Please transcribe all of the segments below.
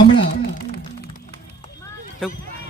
আমরা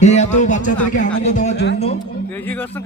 এই এত বাচ্চাদেরকে আনন্দ দেওয়ার জন্য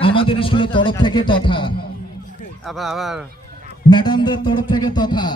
আমাদের স্কুলের তরফ থেকে তথা ম্যাডামদের তরফ থেকে তথা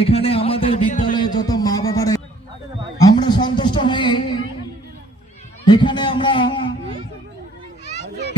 এখানে আমাদের বিদ্যালয়ে যত মা বাবারা আমরা সন্তুষ্ট হয়ে এখানে আমরা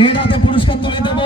এর হাতে পুরস্কার তুলে দেব।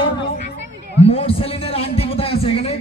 মোর সেলিনের আন্টি কোথায় আছে? এখানে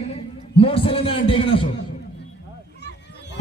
মোর সেলিনের আন্টি এখানে আসো।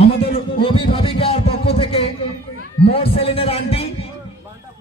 আমাদের অভিভাবিকার পক্ষ থেকে মোর সেলিনের আন্টি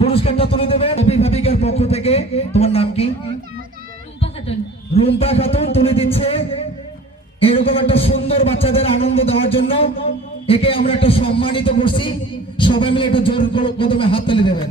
পুরস্কারটা তুলে দেবে। অভিভাবিকার পক্ষ থেকে তোমার নাম কি? রুম্পা খাতুন তুলে দিচ্ছে। এরকম একটা সুন্দর বাচ্চাদের আনন্দ দেওয়ার জন্য একে আমরা একটা সম্মানিত করছি। সবাই মিলে একটা জোর কদমে হাত তালি দেবেন।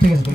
ঠিক আছে,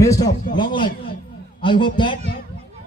best of long life. I hope that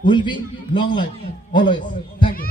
will be long life always. Thank you.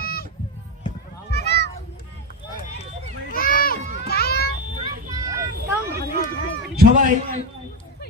সবাই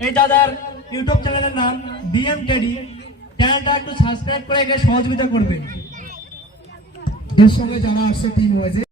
এই দাদার ইউটিউব চ্যানেলের নাম বিএম টেডি, চ্যানেলটা একটু সাবস্ক্রাইব করে একে সহযোগিতা করবেন। এর সঙ্গে জানা আসছে টিম ওয়াইজে